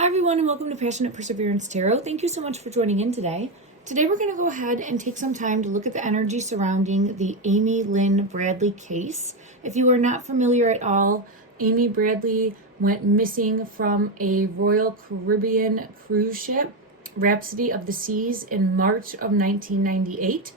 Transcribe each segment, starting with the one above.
Hi everyone and welcome to Passionate Perseverance Tarot. Thank you so much for joining in today. Today we're going to go ahead and take some time to look at the energy surrounding the Amy Lynn Bradley case. If you are not familiar at all, Amy Bradley went missing from a Royal Caribbean cruise ship, Rhapsody of the Seas, in March of 1998,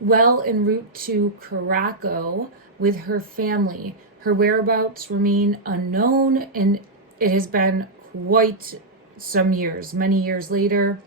well en route to Caraco with her family. Her whereabouts remain unknown, and it has been quite some years, many years later.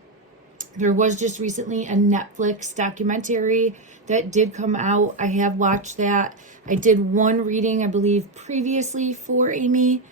There was just recently a Netflix documentary that did come out. I have watched that. I did one reading, I believe, previously for Amy.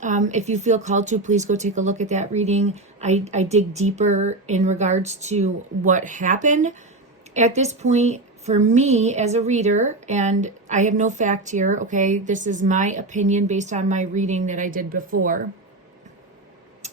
If you feel called to, please go take a look at that reading. I dig deeper in regards to what happened. At this point, for me as a reader, and I have no fact here, okay, this is my opinion based on my reading that I did before,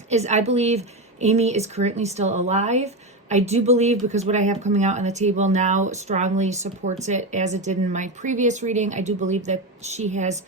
is I believe Amy is currently still alive. I do believe, because what I have coming out on the table now strongly supports it as it did in my previous reading. I do believe that she has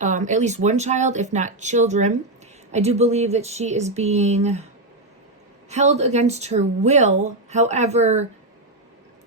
at least one child, if not children. I do believe that she is being held against her will. However,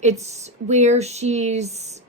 it's where she's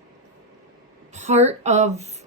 part of,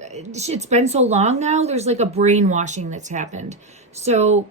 it's been so long now, there's like a brainwashing that's happened. So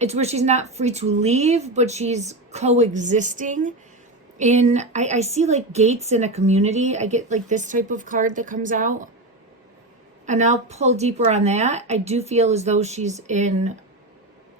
it's where she's not free to leave, but she's coexisting in, I see like gates in a community. I get like this type of card that comes out, and I'll pull deeper on that. I do feel as though she's in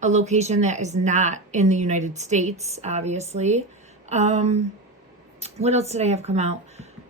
a location that is not in the United States, obviously. What else did I have come out?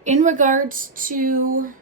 In regards to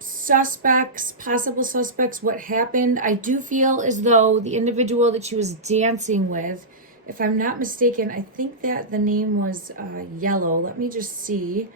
suspects, possible suspects, what happened, I do feel as though the individual that she was dancing with, if I'm not mistaken, I think that the name was Yellow. Let me just see.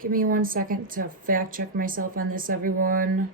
Give me 1 second to fact check myself on this, everyone.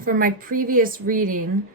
From my previous reading,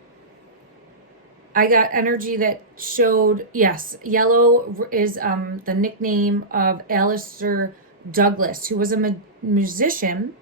I got energy that showed, yes, Yellow is the nickname of Alistair Douglas, who was a musician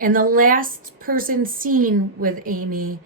and the last person seen with Amy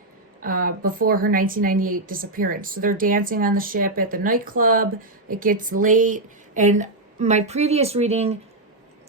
before her 1998 disappearance. So they're dancing on the ship at the nightclub. It gets late, and my previous reading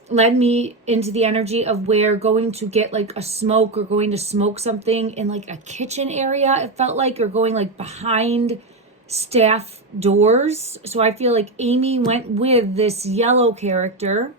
led me into the energy of where going to get like a smoke or going to smoke something in like a kitchen area, it felt like, or going like behind staff doors. So I feel like Amy went with this Yellow character,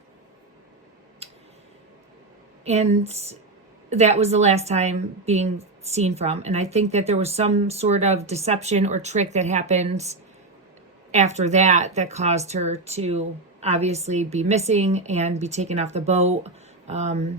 and that was the last time being seen from. And I think that there was some sort of deception or trick that happened after that that caused her to obviously be missing and be taken off the boat. All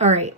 right.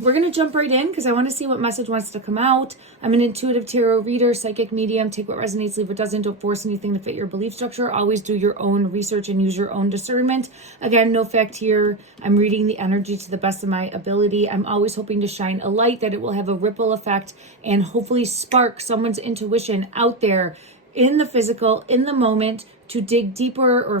We're going to jump right in because I want to see what message wants to come out. I'm an intuitive tarot reader, psychic medium. Take what resonates, leave what doesn't. Don't force anything to fit your belief structure. Always do your own research and use your own discernment. Again, no fact here. I'm reading the energy to the best of my ability. I'm always hoping to shine a light, that it will have a ripple effect and hopefully spark someone's intuition out there in the physical, in the moment, to dig deeper or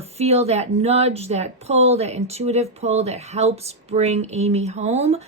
feel that nudge, that pull, that intuitive pull that helps bring Amy home.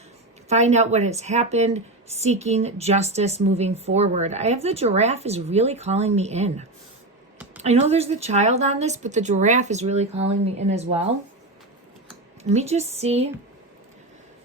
Find out what has happened, seeking justice moving forward. I have the giraffe is really calling me in. I know there's the child on this, but the giraffe is really calling me in as well. Let me just see.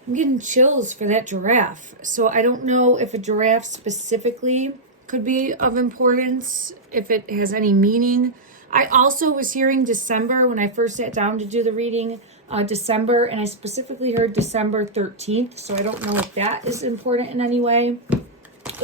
I'm getting chills for that giraffe. So I don't know if a giraffe specifically could be of importance, if it has any meaning. I also was hearing December when I first sat down to do the reading. December, and I specifically heard December 13th, so I don't know if that is important in any way.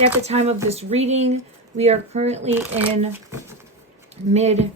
At the time of this reading, we are currently in mid-November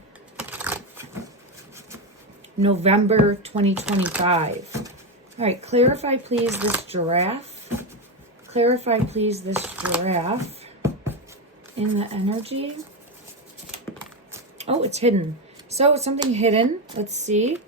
2025. All right, clarify please this giraffe. Clarify please this giraffe in the energy. Oh, it's hidden. So it's something hidden. Let's see.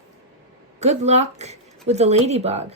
Good luck with the ladybug.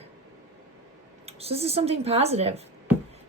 So this is something positive.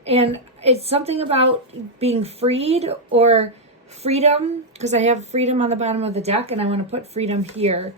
And it's something about being freed or freedom, because I have freedom on the bottom of the deck and I want to put freedom here.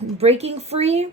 Breaking free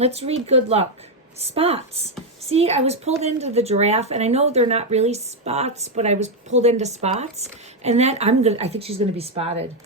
Let's read good luck. Spots. See, I was pulled into the giraffe, and I know they're not really spots, but I was pulled into spots. And then I think she's going to be spotted.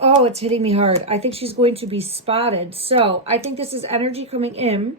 Oh, it's hitting me hard. I think she's going to be spotted. So I think this is energy coming in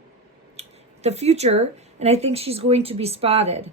the future, and I think she's going to be spotted.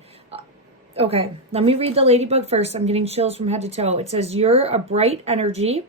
Okay, let me read the ladybug first. I'm getting chills from head to toe. It says, you're a bright energy.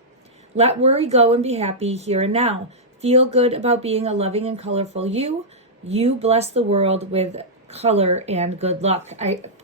Let worry go and be happy here and now. Feel good about being a loving and colorful you. You bless the world with color and good luck.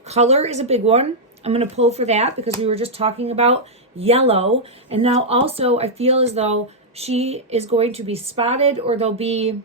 Color is a big one. I'm going to pull for that because we were just talking about yellow. And now also I feel as though she is going to be spotted, or there'll be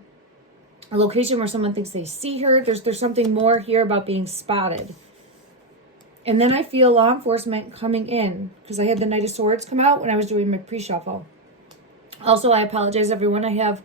a location where someone thinks they see her. There's something more here about being spotted. And then I feel law enforcement coming in because I had the Knight of Swords come out when I was doing my pre-shuffle. Also, I apologize, everyone. I have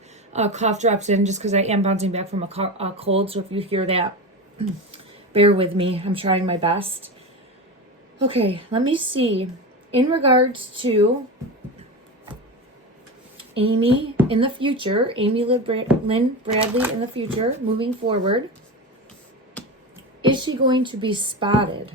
cough drops in just because I am bouncing back from a cold. So if you hear that, bear with me. I'm trying my best. Okay, let me see. In regards to Amy in the future, Amy Lynn Bradley in the future, moving forward, is she going to be spotted?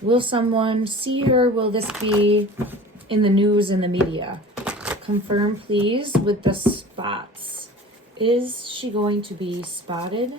Will someone see her? Will this be in the news and the media? Confirm, please, with the spots. Is she going to be spotted?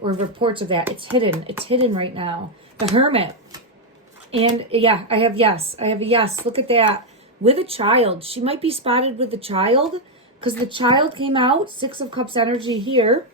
Or reports of that? It's hidden. It's hidden right now. The Hermit. And yeah, I have yes. I have a yes. Look at that. With a child. She might be spotted with a child because the child came out. 6 of Cups energy here.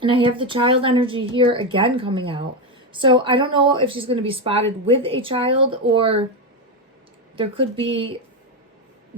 And I have the child energy here again coming out. So I don't know if she's going to be spotted with a child, or there could be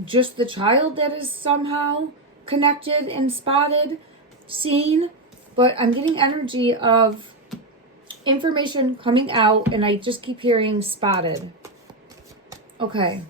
just the child that is somehow connected and spotted, seen. But I'm getting energy of information coming out, and I just keep hearing spotted. Okay.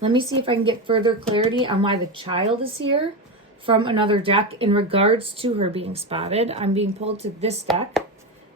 Let me see if I can get further clarity on why the child is here from another deck in regards to her being spotted. I'm being pulled to this deck.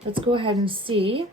Let's go ahead and see.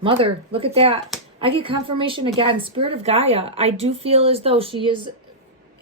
Mother, look at that. I get confirmation again. Spirit of Gaia. I do feel as though she is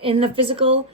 in the physical.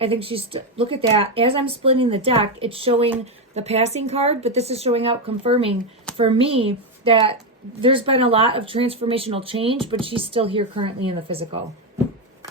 I think she's... look at that. As I'm splitting the deck, it's showing the passing card, but this is showing out confirming for me that there's been a lot of transformational change, but she's still here currently in the physical.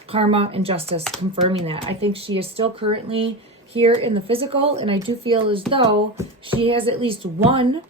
Karma and justice confirming that. I think she is still currently here in the physical, and I do feel as though she has at least one,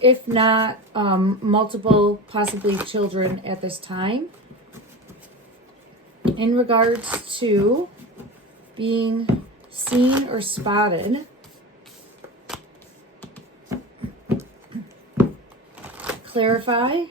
if not multiple, possibly children at this time. In regards to being seen or spotted, clarify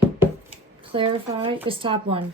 this top one.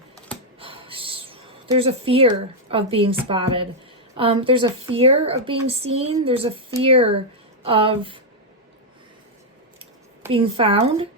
There's a fear of being spotted. There's a fear of being seen. There's a fear of being found.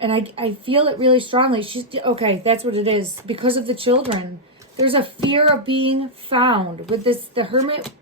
And I feel it really strongly. Okay, that's what it is. Because of the children. There's a fear of being found. With this, the Hermit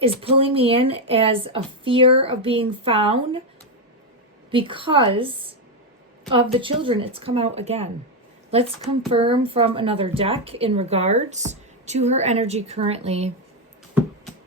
is pulling me in as a fear of being found because of the children. It's come out again. Let's confirm from another deck in regards to her energy currently.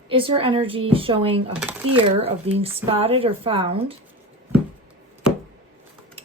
Is her energy showing a fear of being spotted or found?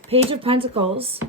Page of Pentacles.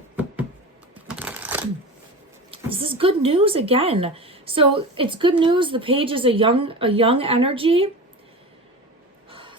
This is good news again. So it's good news. The page is a young energy.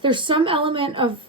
There's some element of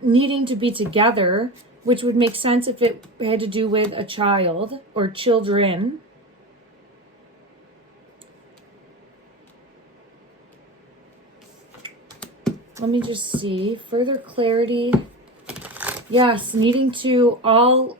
needing to be together, which would make sense if it had to do with a child or children. Let me just see. Further clarity. Yes, needing to all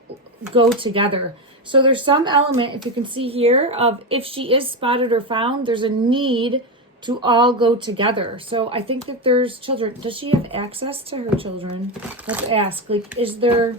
go together. So there's some element, if you can see here, of if she is spotted or found, there's a need to all go together. So I think that there's children. Does she have access to her children? Let's ask. Like, is there...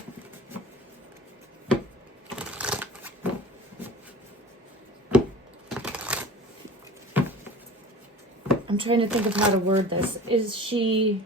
I'm trying to think of how to word this. Is she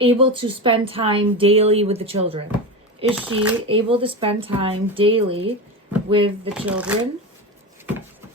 able to spend time daily with the children? Is she able to spend time daily with the children?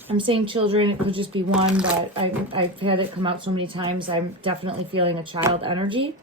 I'm saying children, it could just be one, but I've had it come out so many times. I'm definitely feeling a child energy.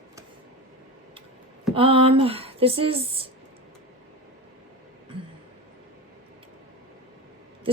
This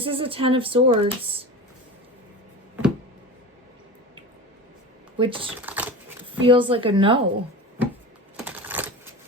is a Ten of Swords, which feels like a no.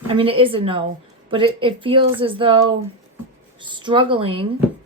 I mean, it is a no, but it feels as though struggling.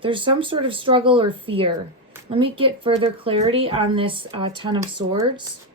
There's some sort of struggle or fear. Let me get further clarity on this Ten of Swords.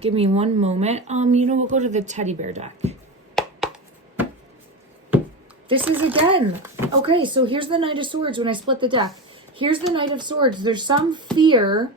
Give me one moment. We'll go to the teddy bear deck. This is again. Okay, so here's the Knight of Swords when I split the deck. Here's the Knight of Swords. There's some fear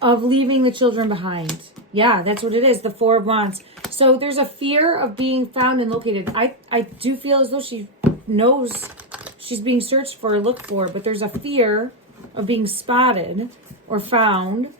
of leaving the children behind. Yeah, that's what it is. The Four of Wands. So there's a fear of being found and located. I do feel as though she knows she's being searched for or looked for, but there's a fear of being spotted or found.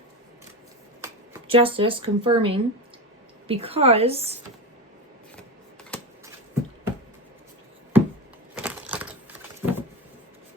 Justice confirming, because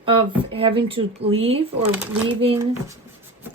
of having to leave or leaving.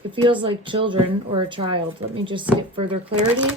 It feels like children or a child. Let me just get further clarity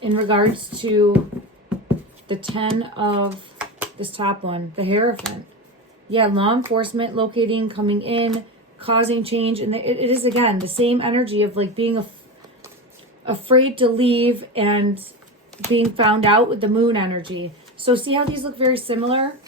in regards to the 10 of this top one, the Hierophant. Yeah, law enforcement, locating, coming in, causing change. And it is, again, the same energy of like being afraid to leave and being found out with the Moon energy. So see how these look very similar?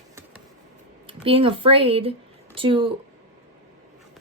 Being afraid to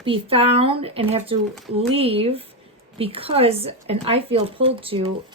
be found and have to leave because, and I feel pulled to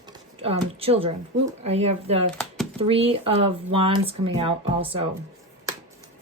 children. Ooh, I have the Three of Wands coming out also.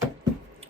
All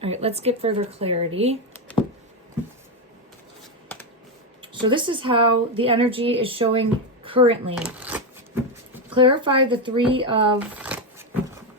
right, let's get further clarity. So this is how the energy is showing currently. Clarify the Three of,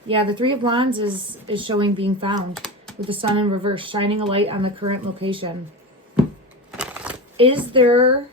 the Three of Wands is showing being found with the Sun in reverse, shining a light on the current location. Is there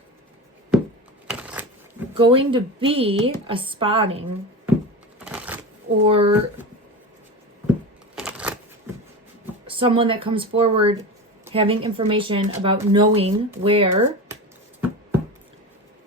going to be a spotting or someone that comes forward having information about knowing where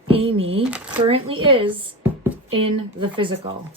Amy currently is in the physical?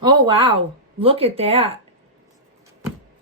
Oh, wow. Look at that.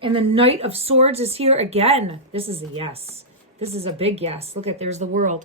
And the Knight of Swords is here again. This is a yes. This is a big yes. Look at, there's the World.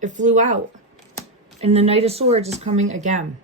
It flew out. And the Knight of Swords is coming again.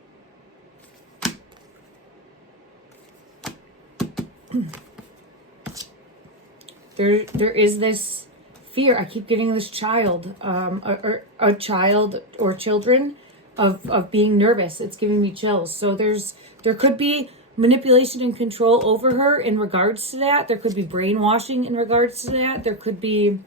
There is this fear. I keep getting this child, a child or children of being nervous. It's giving me chills. So there could be manipulation and control over her in regards to that. There could be brainwashing in regards to that. There could be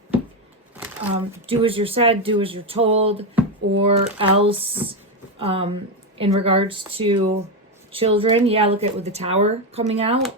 do as you're said, do as you're told, or else in regards to children. Yeah, look at with the Tower coming out.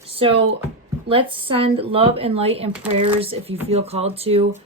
So let's send love and light and prayers if you feel called to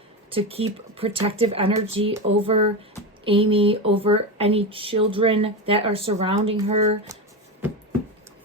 keep protective energy over Amy, over any children that are surrounding her,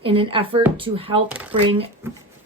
in an effort to help bring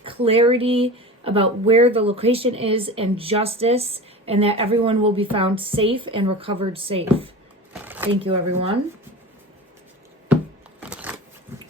clarity about where the location is and justice, and that everyone will be found safe and recovered safe. Thank you, everyone.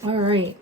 All right.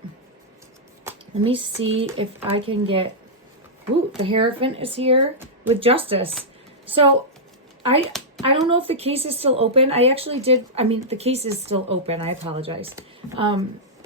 Let me see if I can get... Ooh, the Hierophant is here with justice. So I don't know if the case is still open. The case is still open. I apologize.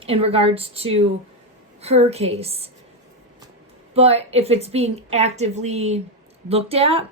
In regards to her case. But if it's being actively looked at,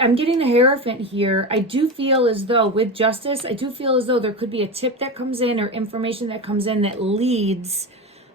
I'm getting the Hierophant here. I do feel as though with justice, there could be a tip that comes in or information that comes in that leads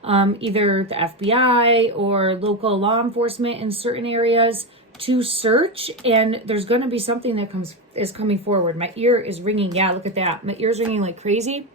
either the FBI or local law enforcement in certain areas to search, and there's going to be something that is coming forward. My ear is ringing. Yeah, look at that. My ear is ringing like crazy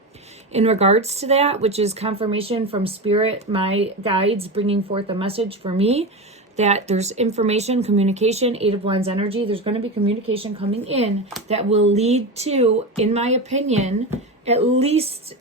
in regards to that, which is confirmation from Spirit, my guides bringing forth a message for me that there's information, communication, Eight of Wands energy. There's going to be communication coming in that will lead to, in my opinion, at least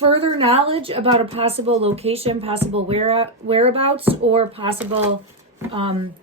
further knowledge about a possible location, possible whereabouts, or possible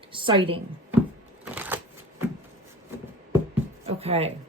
sighting. Okay.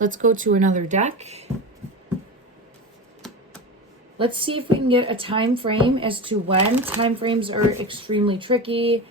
Let's go to another deck. Let's see if we can get a time frame as to when. Time frames are extremely tricky.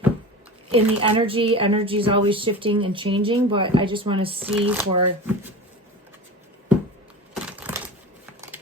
In the energy is always shifting and changing, but I just want to see for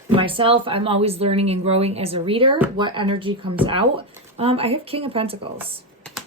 myself, I'm always learning and growing as a reader, what energy comes out. I have King of Pentacles.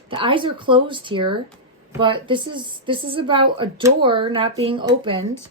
The eyes are closed here, but this is about a door not being opened.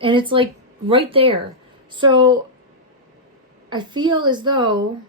And it's like right there. So I feel as though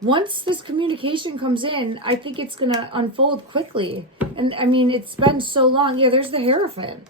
once this communication comes in, I think it's going to unfold quickly. And I mean, it's been so long. Yeah, there's the Hierophant.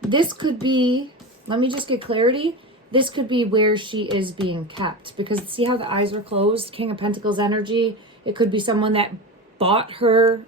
This could be, let me just get clarity. This could be where she is being kept. Because see how the eyes are closed? King of Pentacles energy. It could be someone that bought her,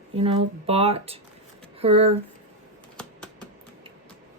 bought her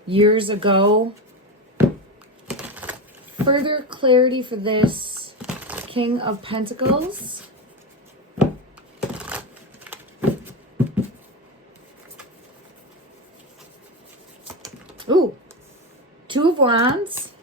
years ago. Further clarity for this King of Pentacles. Ooh, Two of Wands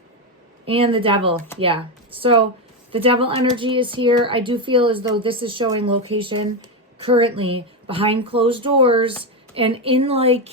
and the Devil. Yeah, so the Devil energy is here. I do feel as though this is showing location currently behind closed doors and in like,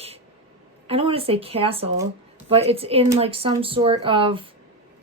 I don't want to say castle, but it's in like some sort of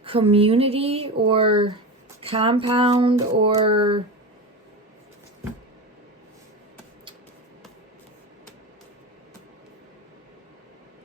community or compound or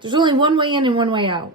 there's only one way in and one way out.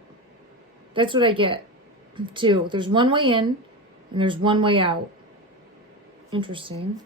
That's what I get too. There's one way in and there's one way out. Interesting.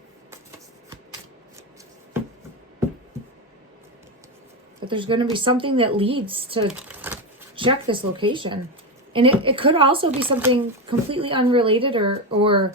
But there's going to be something that leads to check this location. And it could also be something completely unrelated or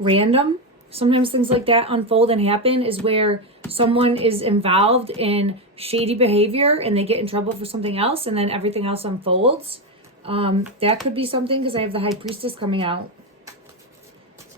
random. Sometimes things like that unfold and happen is where someone is involved in shady behavior and they get in trouble for something else and then everything else unfolds. That could be something because I have the High Priestess coming out.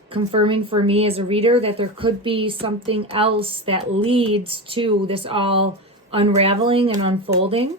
Confirming for me as a reader that there could be something else that leads to this all unraveling and unfolding.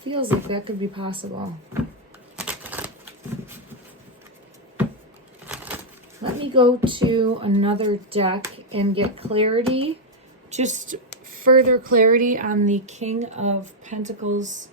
Feels like that could be possible. Let me go to another deck and get clarity. Just further clarity on the King of Pentacles.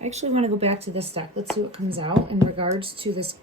I actually want to go back to this deck. Let's see what comes out in regards to this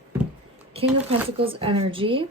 King of Pentacles energy.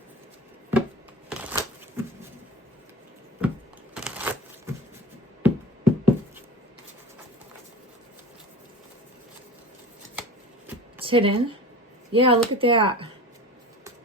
Hidden. Yeah, look at that.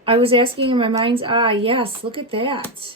I was asking in my mind's eye, yes, look at that.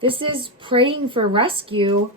This is praying for rescue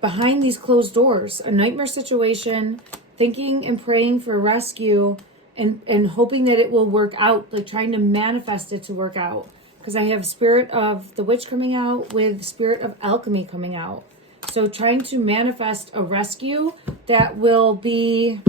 behind these closed doors. A nightmare situation, thinking and praying for rescue and hoping that it will work out, like trying to manifest it to work out. Because I have Spirit of the Witch coming out with Spirit of Alchemy coming out. So trying to manifest a rescue that will be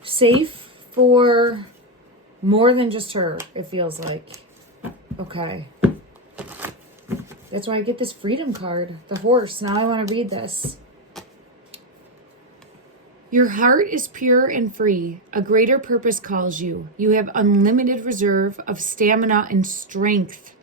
safe for more than just her, it feels like. Okay. That's why I get this freedom card, the horse. Now I want to read this. Your heart is pure and free. A greater purpose calls you. You have unlimited reserve of stamina and strength.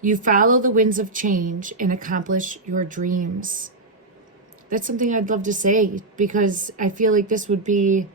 You follow the winds of change and accomplish your dreams. That's something I'd love to say because I feel like this would be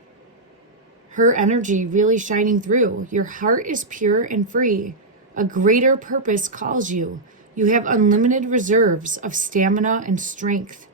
her energy really shining through. Your heart is pure and free. A greater purpose calls you. You have unlimited reserves of stamina and strength.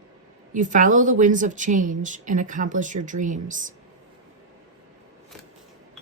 You follow the winds of change and accomplish your dreams.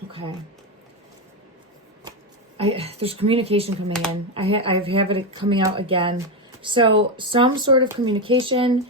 Okay. There's communication coming in. I have it coming out again. So some sort of communication.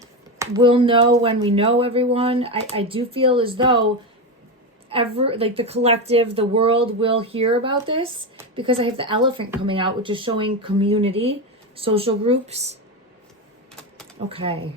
We'll know when we know, everyone. I do feel as though like the collective, the world will hear about this, because I have the elephant coming out, which is showing community, social groups. Okay.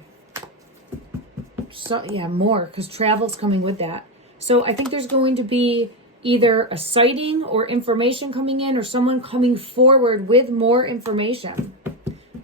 So yeah, more, because travel's coming with that. So I think there's going to be either a sighting or information coming in, or someone coming forward with more information.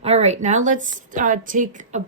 All right, now let's take a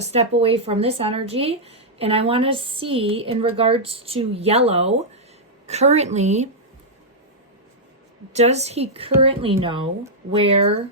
step away from this energy, and I want to see, in regards to yellow, currently, does he currently know where...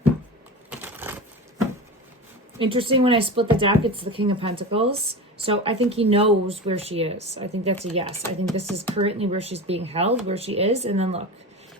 Interesting, when I split the deck, it's the King of Pentacles. So I think he knows where she is. I think that's a yes. I think this is currently where she's being held, where she is. And then look,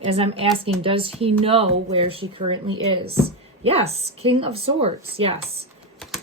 as I'm asking, does he know where she currently is? Yes. King of Swords. Yes.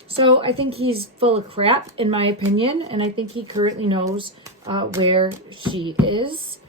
So I think he's full of crap, in my opinion. And I think he currently knows where she is.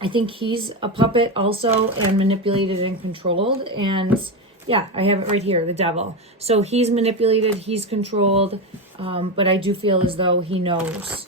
I think he's a puppet also, and manipulated and controlled. And yeah, I have it right here, the Devil. So he's manipulated, he's controlled, but I do feel as though he knows.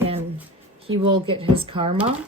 And he will get his karma.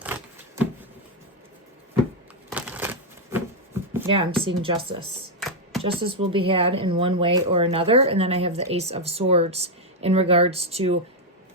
Yeah, I'm seeing justice. Justice will be had in one way or another. And then I have the Ace of Swords in regards to,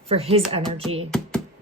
for his energy,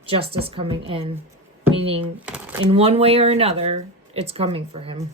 justice coming in. Meaning, in one way or another, it's coming for him.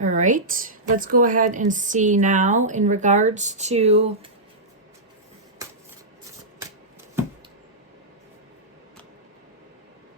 All right, let's go ahead and see now in regards to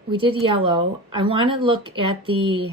we did yellow. I want to look at the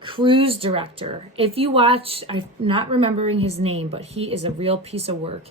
cruise director. If you watch, I'm not remembering his name, but he is a real piece of work.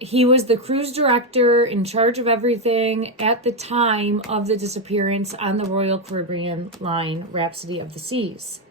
He was the cruise director in charge of everything at the time of the disappearance on the Royal Caribbean line, Rhapsody of the Seas.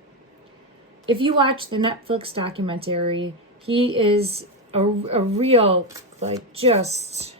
If you watch the Netflix documentary, he is a real, like, just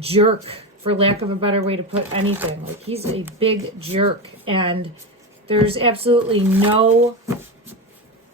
jerk, for lack of a better way to put anything. Like, he's a big jerk, and there's absolutely no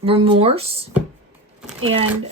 remorse. And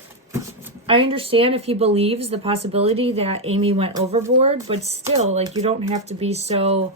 I understand if he believes the possibility that Amy went overboard, but still, like, you don't have to be so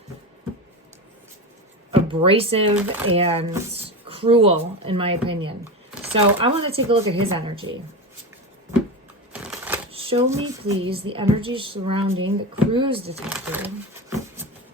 abrasive and cruel, in my opinion. So I want to take a look at his energy. Show me, please, the energy surrounding the cruise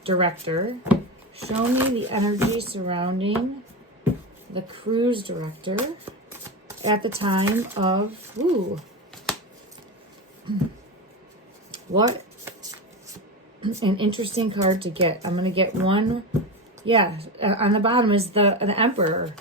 director. Show me the energy surrounding the cruise director at the time of... Ooh. What an interesting card to get. I'm going to get one. Yeah, on the bottom is the Emperor.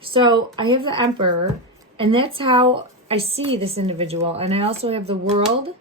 So I have the Emperor, and that's how I see this individual. And I also have the World.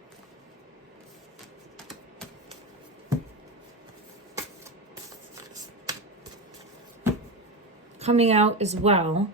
Coming out as well.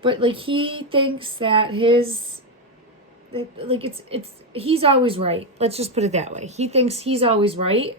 But, like, he thinks that he's always right. Let's just put it that way. He thinks he's always right.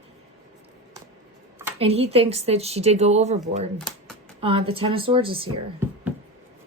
And he thinks that she did go overboard. The Ten of Swords is here.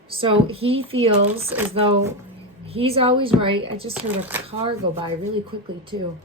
So he feels as though he's always right. I just heard a car go by really quickly, too.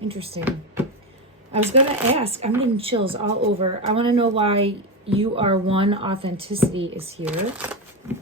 Interesting. I was going to ask. I'm getting chills all over. I want to know why you are one. Authenticity is here.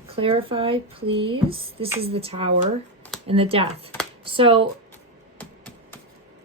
Clarify, please. This is the Tower and the Death. So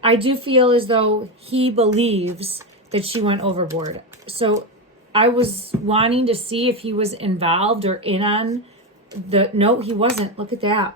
I do feel as though he believes that she went overboard. So I was wanting to see if he was involved or in on the... No, he wasn't. Look at that.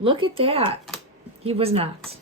Look at that. He was not.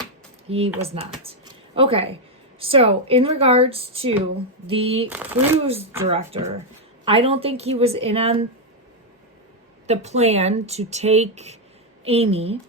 He was not. Okay. So in regards to the cruise director, I don't think he was in on the plan to take Amy,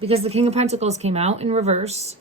because the King of Pentacles came out in reverse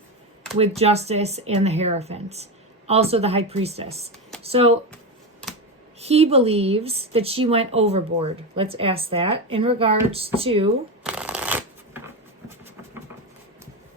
with Justice and the Hierophant. Also the High Priestess. So he believes that she went overboard. Let's ask that. In regards to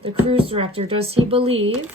the cruise director, does he believe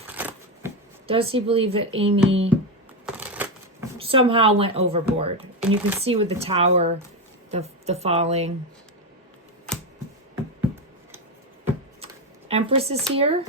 that Amy somehow went overboard? And you can see with the Tower the falling. Empress is here,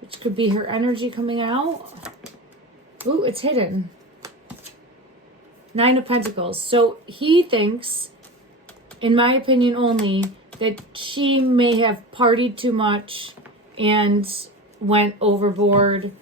which could be her energy coming out. Ooh, it's hidden. Nine of Pentacles. So he thinks, in my opinion only, that she may have partied too much and went overboard.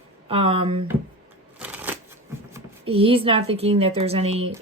He's not thinking that there's any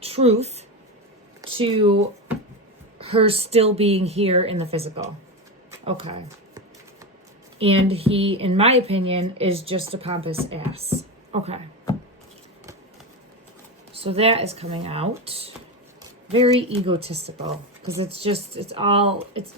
truth to her still being here in the physical. Okay. And he, in my opinion, is just a pompous ass. Okay. So that is coming out. Very egotistical. Because it's just, it's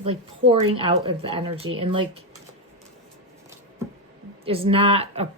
like pouring out of the energy. And like, is not a,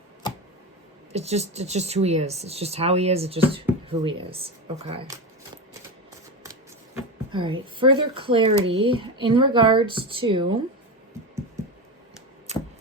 it's just who he is. It's just how he is. It's just who he is. Okay. All right, further clarity in regards to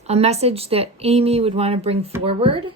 a message that Amy would want to bring forward.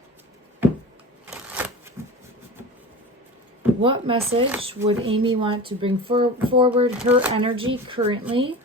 What message would Amy want to bring forward? Her energy currently.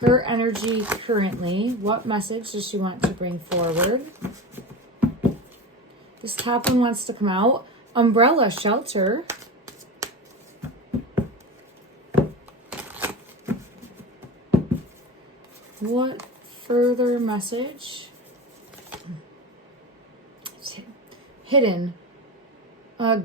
Her energy currently. What message does she want to bring forward? This top one wants to come out. Umbrella, shelter. What further message? It's hidden.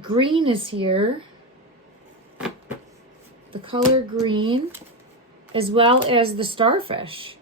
Green is here. The color green, as well as the starfish.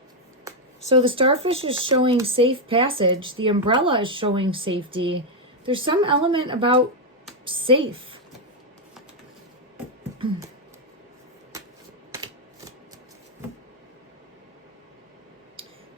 So the starfish is showing safe passage. The umbrella is showing safety. There's some element about safe.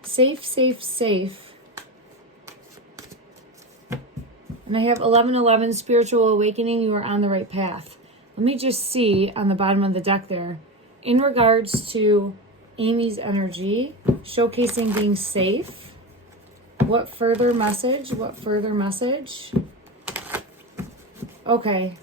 Safe, safe, safe. And I have 1111, spiritual awakening. You are on the right path. Let me just see on the bottom of the deck there. In regards to Amy's energy, showcasing being safe. What further message? What further message? Okay.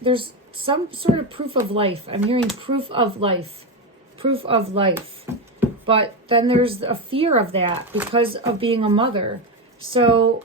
There's some sort of proof of life. I'm hearing proof of life. Proof of life. But then there's a fear of that because of being a mother. So,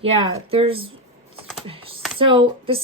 yeah, this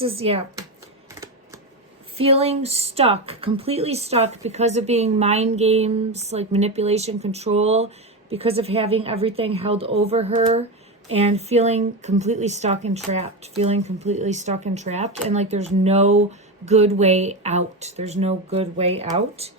is, feeling stuck, completely stuck because of being mind games, like manipulation, control, because of having everything held over her and feeling completely stuck and trapped, and like there's no good way out. There's no good way out.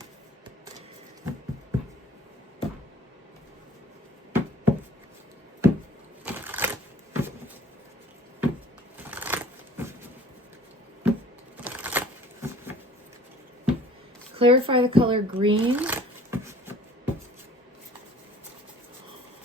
Clarify the color green.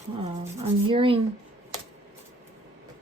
I'm hearing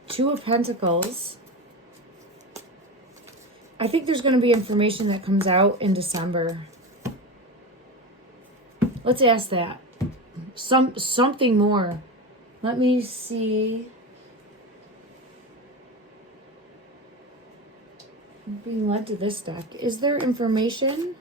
Two of Pentacles. I think there's going to be information that comes out in December. Let's ask that. Something more. Let me see. I'm being led to this deck. Is there information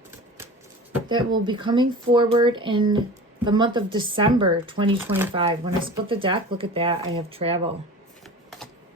that will be coming forward in the month of December 2025? When I split the deck, look at that. I have travel.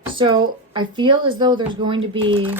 So I feel as though there's going to be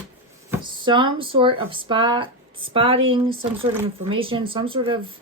some sort of spotting, some sort of information, some sort of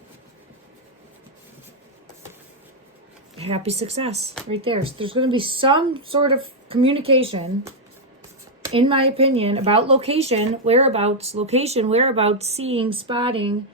happy success right there. So there's going to be some sort of communication, in my opinion, about location, whereabouts, seeing, spotting,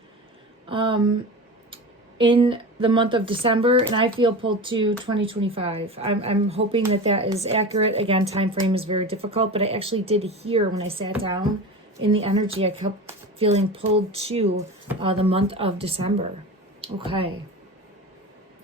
in the month of December, and I feel pulled to 2025. I'm hoping that is accurate. Again, time frame is very difficult, but I actually did hear when I sat down in the energy, I kept feeling pulled to the month of December. Okay.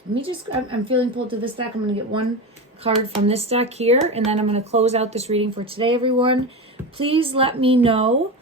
Let me just, I'm feeling pulled to this deck. I'm going to get one card from this deck here, and then I'm going to close out this reading for today, everyone. Please let me know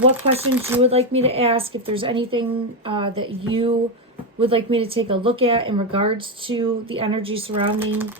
what questions you would like me to ask, if there's anything that you would like me to take a look at in regards to the energy surrounding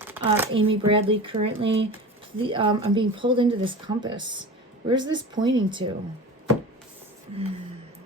Amy Bradley currently. I'm being pulled into this compass. Where's this pointing to?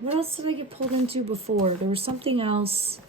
What else did I get pulled into before? There was something else.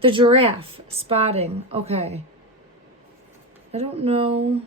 The giraffe spotting. Okay. I don't know.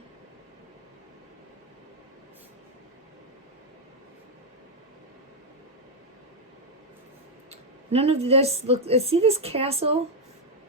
None of this. Look, see this castle?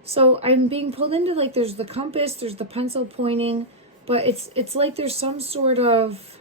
So I'm being pulled into, like, there's the compass, there's the pencil pointing, but it's like there's some sort of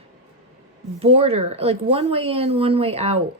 border, like one way in, one way out.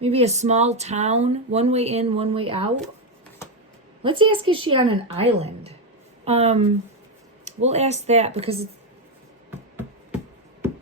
Maybe a small town, one way in, one way out. Let's ask, is she on an island? We'll ask that because it's...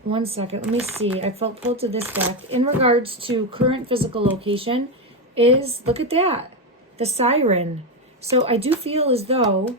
One second, let me see. I felt pulled to this deck. In regards to current physical location is, look at that, the siren. So I do feel as though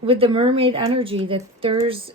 with the mermaid energy that there's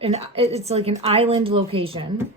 it's like an island location.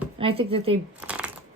And I think that they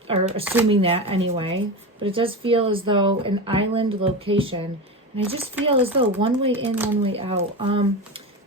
are assuming that anyway, but it does feel as though an island location. And I just feel as though one way in, one way out.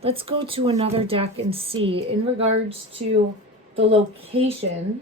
Let's go to another deck and see in regards to the location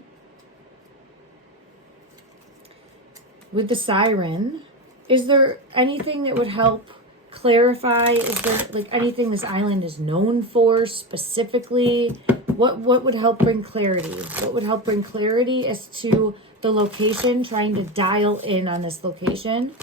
with the siren. Is there anything that would help clarify? Is there like anything this island is known for specifically? What would help bring clarity? What would help bring clarity as to the location, trying to dial in on this location?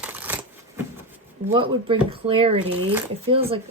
What would bring clarity? It feels like,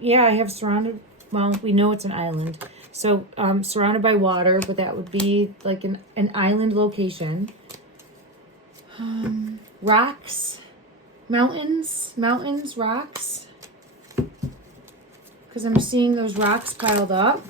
yeah, I have surrounded, well, we know it's an island. So surrounded by water, but that would be like an island location. Rocks, mountains, rocks. Because I'm seeing those rocks piled up.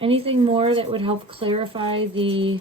Anything more that would help clarify the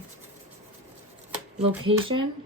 location?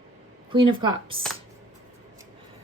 Queen of Cups.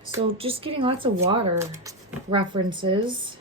So just getting lots of water references.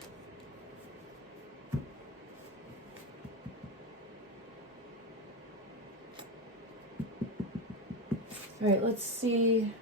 All right, let's see.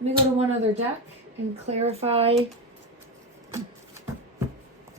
Let me go to one other deck and clarify.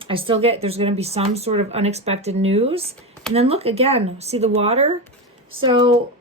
I still get there's going to be some sort of unexpected news. And then look again, see the water? So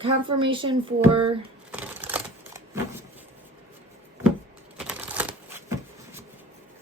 confirmation for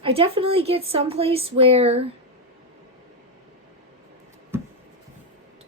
I definitely get someplace where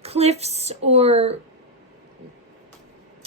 cliffs or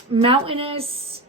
mountainous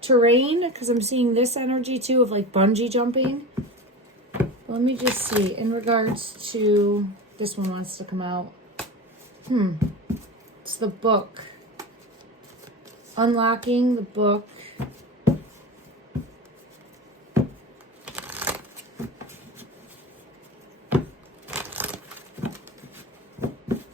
terrain, because I'm seeing this energy too of like bungee jumping. Let me just see in regards to this one wants to come out. It's the book. Unlocking the book.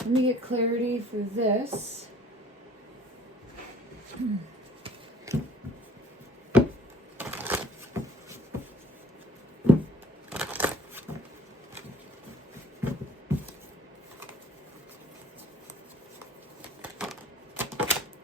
Let me get clarity for this.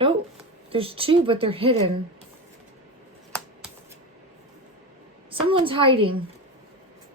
Oh, there's two, but they're hidden. Someone's hiding.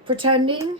Pretending.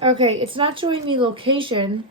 Okay, it's not showing me location,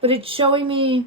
but it's showing me,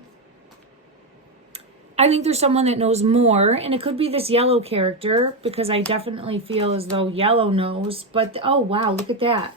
I think there's someone that knows more, and it could be this yellow character, because I definitely feel as though yellow knows, but, oh, wow, look at that.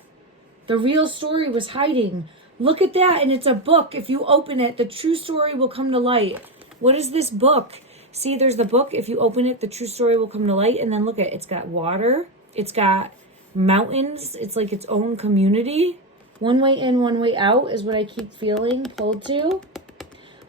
The real story was hiding. Look at that, and it's a book. If you open it, the true story will come to light. What is this book? See, there's the book. If you open it, the true story will come to light, and then look at it. It's got water. It's got mountains. It's like its own community. One way in, one way out is what I keep feeling pulled to.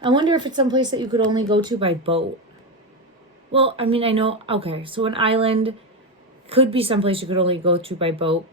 I wonder if it's someplace that you could only go to by boat. Well, I mean, I know, okay, so an island could be someplace you could only go to by boat,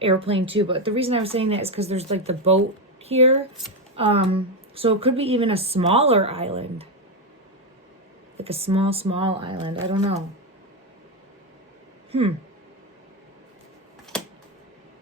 airplane too, but the reason I was saying that is because there's like the boat here. So it could be even a smaller island. Like a small, small island. I don't know.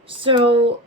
So,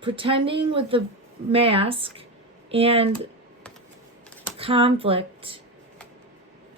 pretending with the mask and conflict.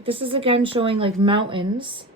This is again showing like mountains.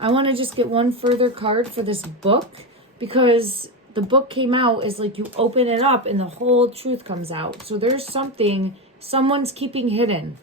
I want to just get one further card for this book, because the book came out as like you open it up and the whole truth comes out. So there's something someone's keeping hidden.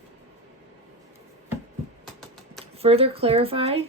Further clarify.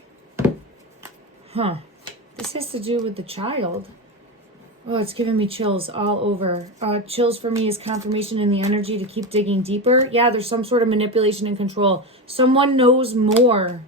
This has to do with the child. Oh, it's giving me chills all over. Chills for me is confirmation in the energy to keep digging deeper. Yeah, there's some sort of manipulation and control. Someone knows more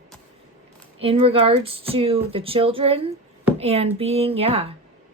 in regards to the children and being,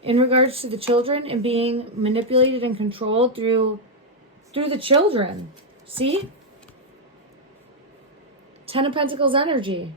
in regards to the children and being manipulated and controlled through the children. See? 10 of Pentacles energy.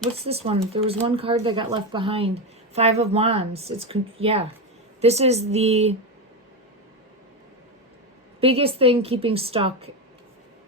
What's this one? There was one card that got left behind. 5 of Wands. This is the biggest thing keeping stuck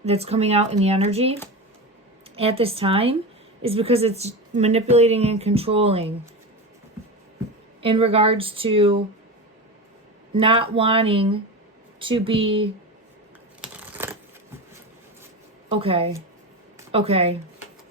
that's coming out in the energy at this time is because it's manipulating and controlling in regards to not wanting to be okay.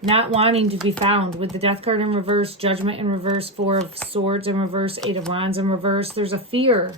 Not wanting to be found with the Death card in reverse, Judgment in reverse, 4 of Swords in reverse, 8 of Wands in reverse. There's a fear.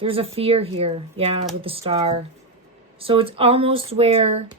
There's a fear here. Yeah, with the Star. So it's almost where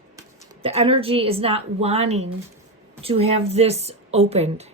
the energy is not wanting to have this opened.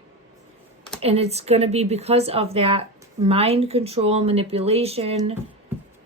And it's going to be because of that mind control, manipulation,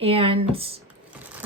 and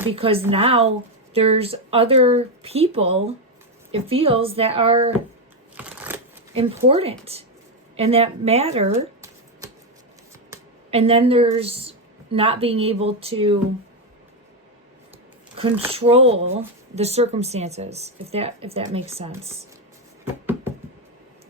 because now there's other people, it feels, that are important and that matter, and then there's not being able to control the circumstances, if that makes sense.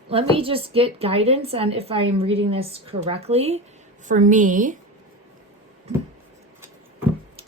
Let me just get guidance on if I am reading this correctly. For me,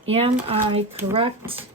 am I correct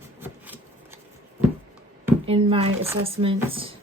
in my assessment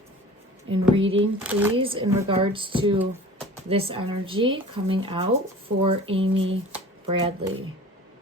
in reading, please, in regards to this energy coming out for Amy Bradley?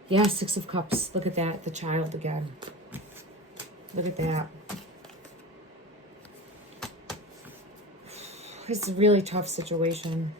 Yeah, 6 of Cups. Look at that. The child again. Look at that. It's a really tough situation.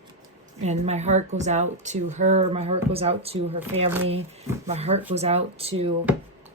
And my heart goes out to her. My heart goes out to her family. My heart goes out to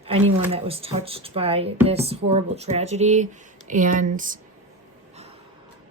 anyone that was touched by this horrible tragedy. And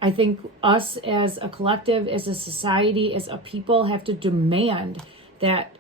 I think us as a collective, as a society, as a people have to demand that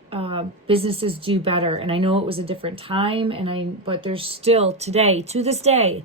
businesses do better. And I know it was a different time, but there's still today, to this day,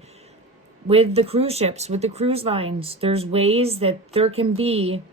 with the cruise ships, with the cruise lines, there's ways that there can be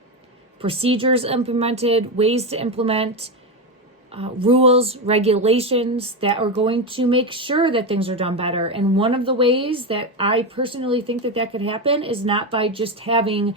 procedures implemented, ways to implement rules, regulations that are going to make sure that things are done better. And one of the ways that I personally think that could happen is not by just having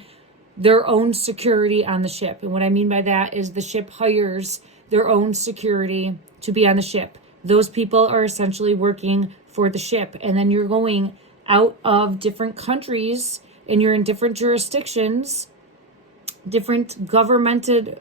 their own security on the ship. And what I mean by that is the ship hires their own security to be on the ship. Those people are essentially working for the ship. And then you're going out of different countries and you're in different jurisdictions, different governmental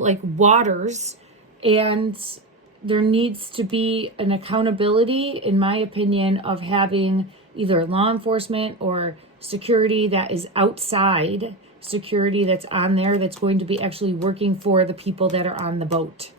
like waters, and there needs to be an accountability, in my opinion, of having either law enforcement or security that is outside, security that's on there, that's going to be actually working for the people that are on the boat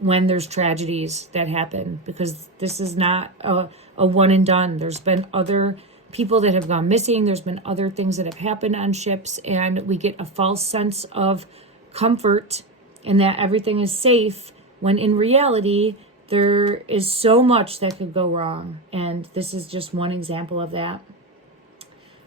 when there's tragedies that happen, because this is not a one and done. There's been other people that have gone missing. There's been other things that have happened on ships, and we get a false sense of comfort and that everything is safe, when in reality there is so much that could go wrong. And this is just one example of that.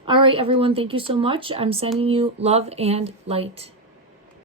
All right, everyone, thank you so much. I'm sending you love and light.